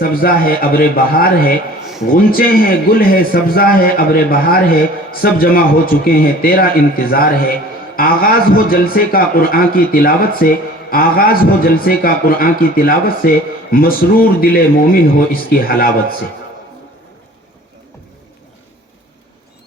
सब्जा है अब्रे बहार है, गुंचे हैं गुल है सब्जा है अब्रे बहार है, सब जमा हो चुके हैं तेरा इंतज़ार है। आगाज़ हो जलसे का कुरान की तिलावत से, आगाज़ हो जलसे का कुरान की तिलावत से, मसरूर दिले मोमिन हो इसकी हलावत से।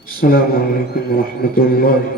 अस्सलामु अलैकुम व रहमतुल्लाहि।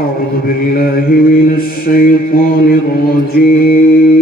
أعوذ بالله من الشيطان الرجيم.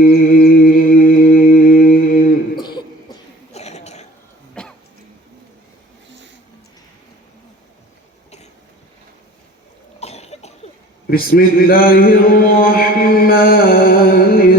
بسم الله الرحمن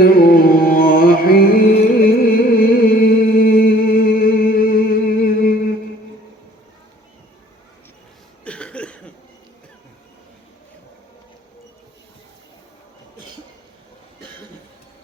الرحيم.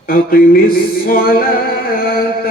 أقم الصلاة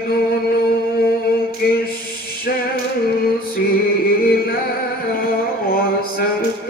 لدلوك الشمس إلى غسق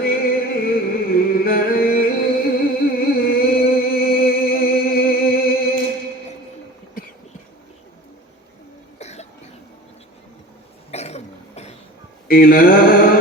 إلى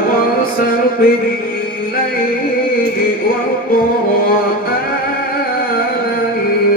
غسق الليل وقرآن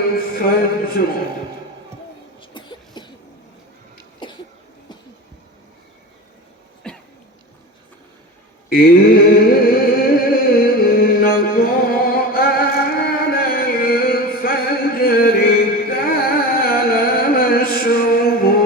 الفجر إن قرآن الفجر كان مشهودا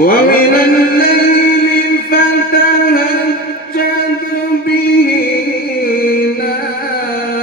ومن الليل فتهجد به نافلة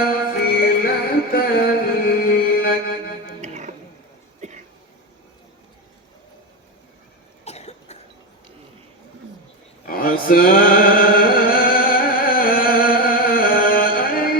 لك عسى أن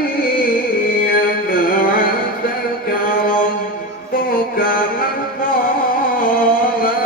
يبعثك ربك مقاما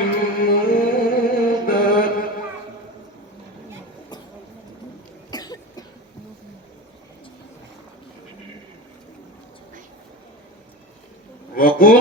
محمودا وقل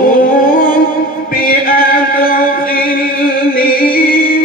رب أدخلني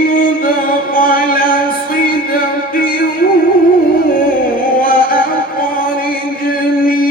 مدخل صدق وأخرجني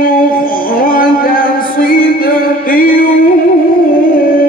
مخرج صدق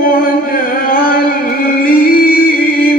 واجعل لي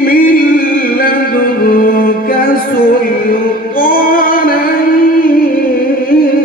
من لدنك سلطانا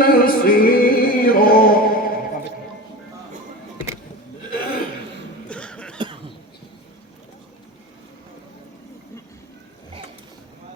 نصيرا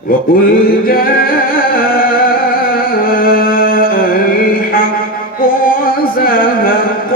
وقل جاء الحق وزهق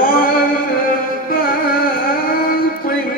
الباطل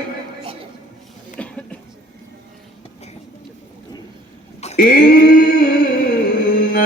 إن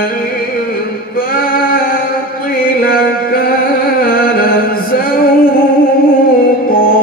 الباطل كان زهوقا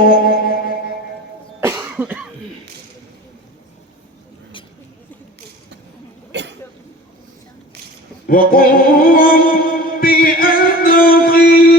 وقل رب أدخلني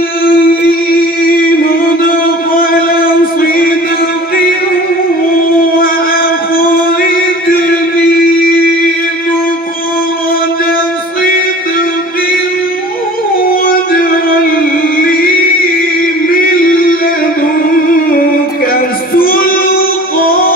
مدخل صدق وأخرجني مخرج صدق واجعل لي من لدنك سلطانا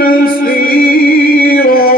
نصيرا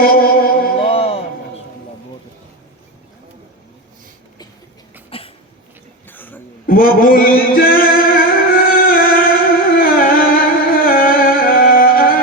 وقل جاء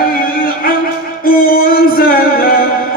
الحق وزهق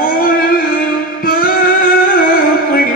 الباطل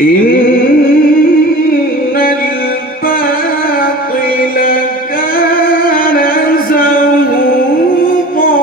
إن الباطل كان زهوقا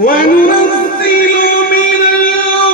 وننزل من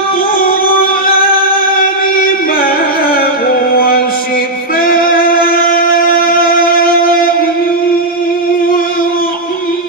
القرآن ما هو شفاء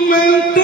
ورحمة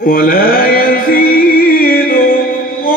ولا يزيد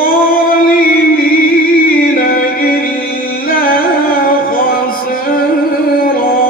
الظالمين إلا خسارا.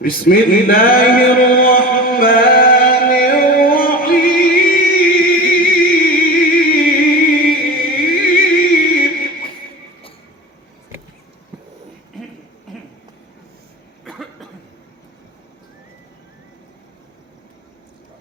بسم الله الرحمن الرحيم.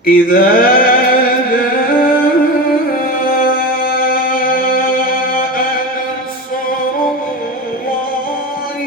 إذا جاء نصر الله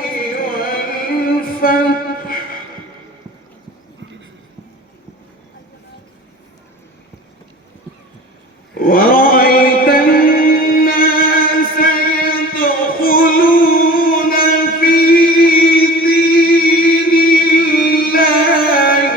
والفتح ورأيت الناس يدخلون في دين الله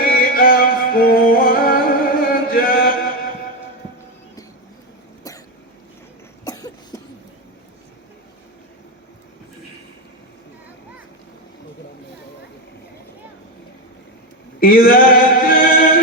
أفواجا. إذا جاء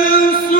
نصر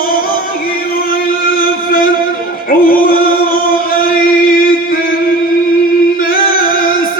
الله والفتح ورأيت الناس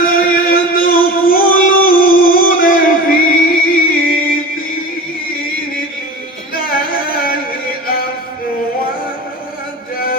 يدخلون في دين الله أفواجا.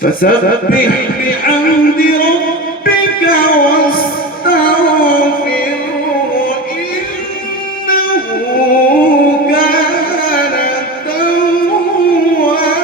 فسبح بحمد ربك واستغفره إنه كان توابا.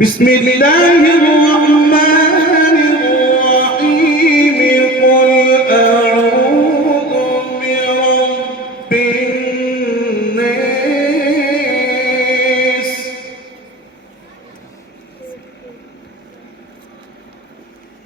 بسم الله الرحمن الرحيم. قل أعوذ برب الناس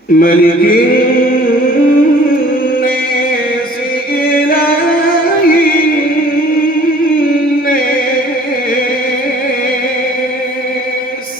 ملك الناس إله الناس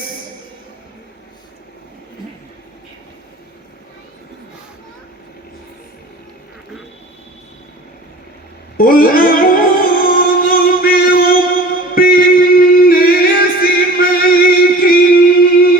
قل أعوذ برب الناس ملك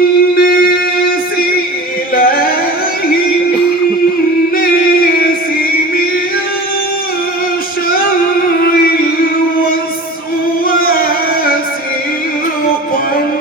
الناس إله الناس من شر الوسواس الخناس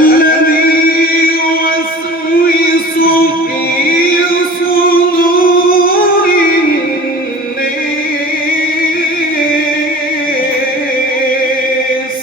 الذي يوسوس في صدور الناس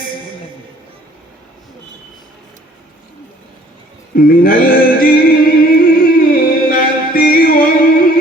من الجنة والناس.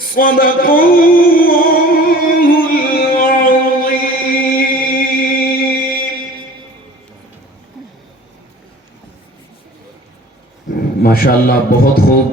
صدق الله العظيم. माशाअल्लाह, बहुत खूब।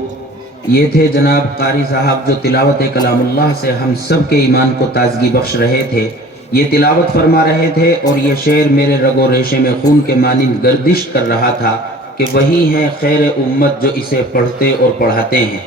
ये थे जनाब कारी साहब जो तिलावत कलामुल्लाह से हम सब के ईमान को ताजगी बख्श रहे थे। ये तिलावत फरमा रहे थे और ये शेर मेरे रगो रेशे में खून के मानिंद गर्दिश कर रहा था कि वही हैं खैर उम्मत जो इसे पढ़ते और पढ़ाते हैं,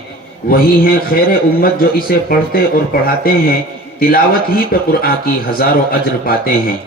वही हैं खैर उम्मत जो इसे पढ़ते और पढ़ाते हैं। तिलावत ही पे कुरान की हज़ारों अज्र पाते हैं।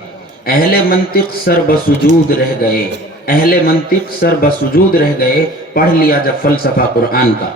अहले मंतिक सर बसुजूद रह गए, अहले मंतिक सर बसुजूद रह गए, पढ़ लिया जब फ़लसफ़ा कुरान का।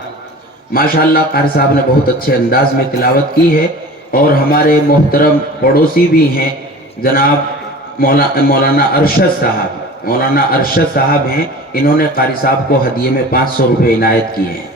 माशाअल्लाह कारी साहब ने बहुत अच्छे अंदाज में तिलावत की है। और हमारे मोहतरम पड़ोसी भी हैं जनाब मौलाना अरशद साहब हैं। इन्होंने कारी साहब को हदिये में 500 रुपये इनायत किए हैं।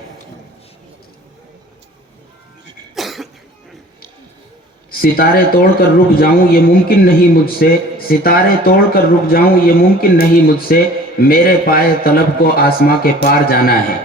सितारे तोड़कर रुक जाऊं ये मुमकिन नहीं मुझसे, सितारे तोड़कर रुक जाऊं ये मुमकिन नहीं मुझसे, मेरे पाए तलब को आसमां के पार जाना है।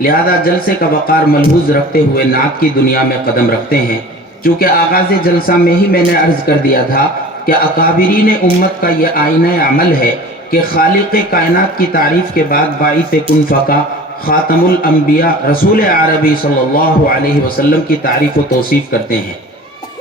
लिहाजा जलसे का वक़ार मलहूज रखते हुए नात की दुनिया में कदम रखते हैं। चूँकि आगाज़ जलसा में ही मैंने अर्ज़ कर दिया था कि अकाबिरीन उम्मत का ये आईना अमल है कि खालिक़ कायनात की तारीफ़ के बाद बाइस कुन फ़का ख़ातमुल अंबिया रसूल अरबी सल्लल्लाहु अलैहि वसल्लम की तारीफ़ व तौसीफ़ करते हैं।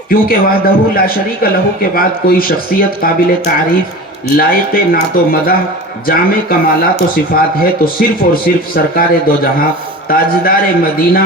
क्योंकि वहदहू ला शरीक लहू के बाद कोई शख्सियत काबिल तारीफ़ लायक नातो मदह जामे कमालात व सिफ़ात है तो सिर्फ़ और सिर्फ सरकार दो जहाँ ताजदार मदीना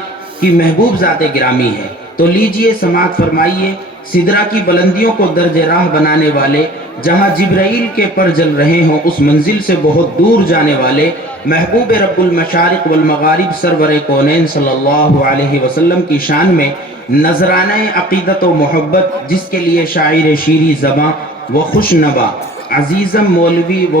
की महबूब ज़ाते गिरामी है। तो लीजिए समात फरमाइए सिदरा की बुलंदियों को दर्ज राह बनाने वाले, जहाँ जिब्राइल के पर जल रहे हों उस मंजिल से बहुत दूर जाने वाले महबूब रब्बुल मशारिक़ वल मगारिब सरवर कौनैन सल्लल्लाहु अलैहि वसल्लम की शान में नजराना अक़ीदत व मोहब्बत, जिसके लिए शायर शीरी ज़बां व खुशनवा अजीज़म मौलवी व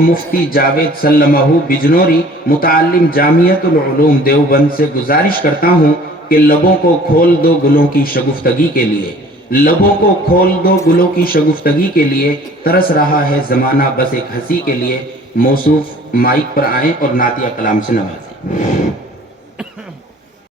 मुफ्ती जावेद सल्लमहू बिजनौरी मुताल्लिम जामियतुल उलूम देवबंद से गुजारिश करता हूँ कि लबों को खोल दो गुलों की शगुफ्तगी के लिए, लबों को खोल दो गुलों की शगुफ्तगी के लिए, तरस रहा है ज़माना बस एक हंसी के लिए। मौसूफ माइक पर आएँ और नातिया कलाम से नवाजें।